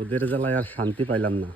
ওদের জ্বালায় আর শান্তি পাইলাম না।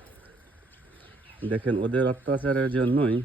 দেখেন ওদের অত্যাচারের জন্যই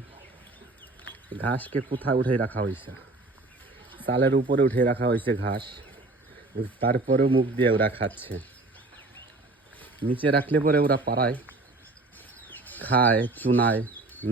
ঘাসকে কোথায় উঠে রাখা হয়েছে, চালের উপরে উঠে রাখা হয়েছে ঘাস, তারপরেও মুখ দিয়ে ওরা খাচ্ছে। নিচে রাখলে পরে ওরা পাড়ায় খায়, চুনায়,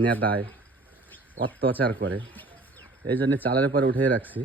নেদায়, অত্যাচার করে। এই জন্যে চালের পরে উঠে রাখছি।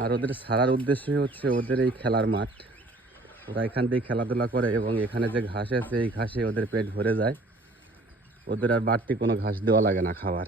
আর ওদের ছাড়ার উদ্দেশ্যই হচ্ছে ওদের এই খেলার মাঠ, ওরা এখান থেকে খেলাধুলা করে এবং এখানে যে ঘাস আছে এই ঘাসে ওদের পেট ভরে যায়। ওদের আর বাড়তি কোনো ঘাস দেওয়া লাগে না খাবার।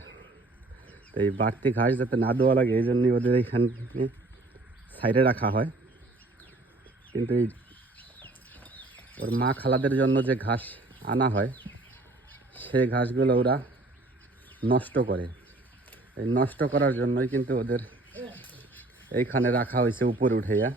তো এই বাড়তি ঘাস যাতে না দেওয়া লাগে এই জন্যই ওদের এইখানে সাইডে রাখা হয়। কিন্তু এই ওর মা খালাদের জন্য যে ঘাস আনা হয় সেই ঘাসগুলো ওরা নষ্ট করে। এই নষ্ট করার জন্যই কিন্তু ওদের এইখানে রাখা হয়েছে উপরে উঠাইয়া,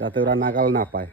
যাতে ওরা নাগাল না পায়।